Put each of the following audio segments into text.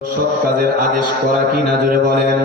সৎ কাজের আদেশ করা কি না জোরে বলেন।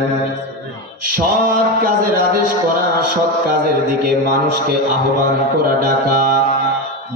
সৎ কাজের আদেশ করা, সৎ কাজের দিকে মানুষকে আহ্বান করা, ডাকা,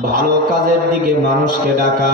ভালো কাজের দিকে মানুষকে ডাকা।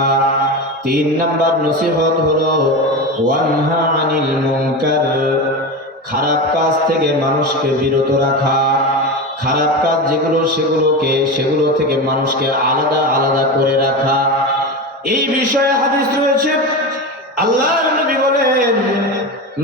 3 নাম্বার নসিহত হলো ওয়ানহা আনিল মুনকার, খারাপ কাজ থেকে মানুষকে বিরত রাখা। খারাপ কাজ যেগুলো সেগুলো থেকে মানুষকে আলাদা আলাদা করে রাখা। এই বিষয়ে হাদিস রয়েছে। আল্লাহর নবী বলেন,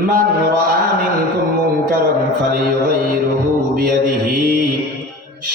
মান রাআ মিনকুম মুনকারান ফালিয়ুগাইরহু বিয়াদিহি,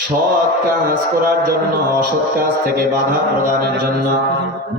সৎ কাজ করার জন্য অসৎ কাজ থেকে বাধা প্রদানের জন্য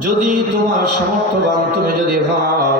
যদি তোমার সামর্থ্যবান তুমি যদি হও,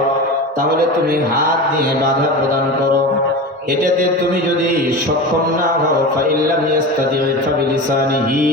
তাহলে তুমি হাত দিয়ে বাধা প্রদান করো। এটাতে তুমি যদি সক্ষম না হও, ফাইল্লাম ইয়াস্তাতি ফাবিলিসানিহি,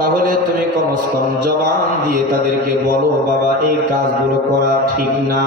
তাহলে তুমি কমসে কম জবান দিয়ে তাদেরকে বলো, বাবা এই কাজগুলো করা ঠিক না,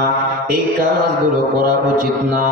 এই কাজগুলো করা উচিত না,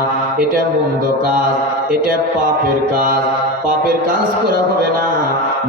এটা মন্দ কাজ, এটা পাপের কাজ, পাপের কাজ করা হবে না,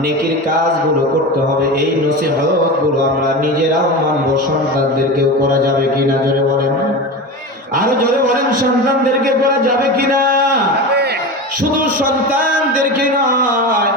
নেকির কাজগুলো করতে হবে। এই নসিহতগুলো আমরা নিজেরাও মানব, সন্তানদেরকেও করা যাবে কিনা জোরে বলেন। আরো জোরে বলেন, সন্তানদেরকে করা যাবে কিনা। শুধু সন্তানদেরকে নয়,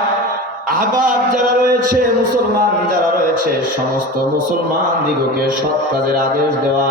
আহবাব যারা রয়েছে, মুসলমান যারা রয়েছে, সমস্ত মুসলমান দিগকে সৎ কাজের আদেশ দেওয়া,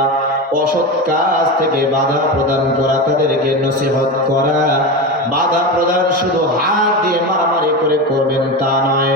অসৎ কাজ থেকে বাধা প্রদান করা, তাদেরকে নসিহত করা। বাধা প্রদান শুধু হাত দিয়ে মারামারি করে করবেন তা নয়,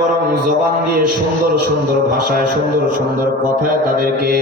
বরং জবান দিয়ে সুন্দর সুন্দর ভাষায়, সুন্দর সুন্দর কথায় তাদেরকে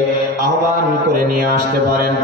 আহ্বান করে নিয়ে আসতে পারেন।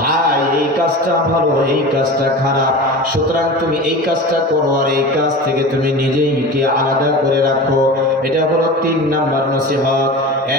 ভাই এই কাজটা ভালো, এই কাজটা খারাপ, সুতরাং তুমি এই কাজটা করো, আর এই কাজ থেকে তুমি নিজেকে আলাদা করে রাখো। এটা হলো 3 নাম্বার নসিহত।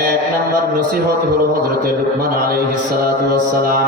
1 নাম্বার নসিহত হলো হযরত লুকমান আলাইহিস সালাতু ওয়াস সালাম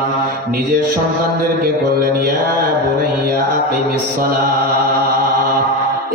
নিজের সন্তানদেরকে বললেন, ইয়া বুনাইয়া আকিমিস সালাহ,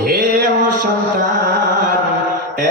হে আমার সন্তান,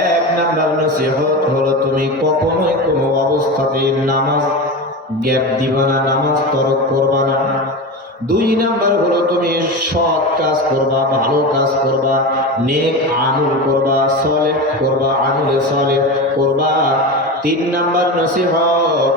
1 নাম্বার নসিহত হলো তুমি কখনোই কোনো অবস্থাতেই নামাজ গ্যাপ দিবা না, নামাজ তরক করবা না। 2 নাম্বার হলো তুমি সৎ কাজ করবা, ভালো কাজ করবা, নেক আমল করবা, সালেহ করবা, আমলে সালেহ করবা। 3 নাম্বার নসিহত,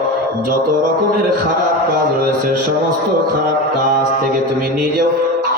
যত রকমের খারাপ কাজ রয়েছে সমস্ত খারাপ কাজ থেকে তুমি নিজেও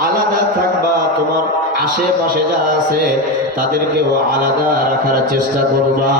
আলাদা থাকবা, তোমার আশেপাশে যারা আছে তাদেরকেও আলাদা রাখার চেষ্টা করবা।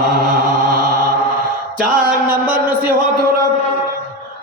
4 নাম্বার নসিহত হলো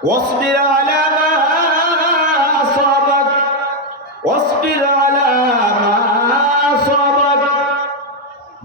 ওয়াসবির আলা মা আসাবাক, ওয়াসবির আলা মা আসাবাক,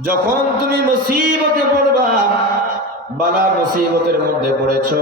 যখন তুমি মুসিবতে পড়বা, বালা মুসিবতের মধ্যে পড়েছো,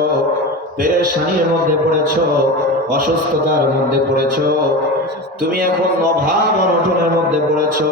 পেরেশানির মধ্যে পড়েছো, অসুস্থতার মধ্যে পড়েছো, তুমি এখন অভাব অনটনের মধ্যে পড়েছো,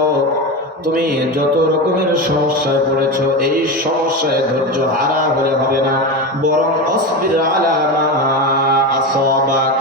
তুমি যত রকমের সমস্যায় পড়েছো, এই সমস্যায় ধৈর্য হারা হলে হবে না, বরং আসবির আলা মা আসাবাক,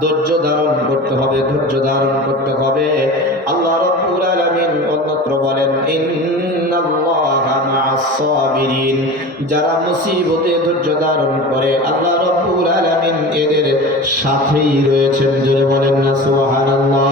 ধৈর্য ধারণ করতে হবে, ধৈর্য ধারণ করতে হবে। আল্লাহ রাব্বুল আলামিন অন্যত্র বলেন, ইন্নাল্লাহা মা'আস সাবিরিন, যারা মুসিবতে ধৈর্য ধারণ করে আল্লাহ রাব্বুল আলামিন এদের সাথেই রয়েছেন। জোরে বলেন না সুবহানাল্লাহ।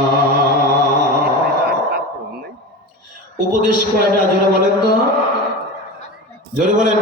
উপদেশ কয়টা জোরে বলেন তো, জোরে বলেন।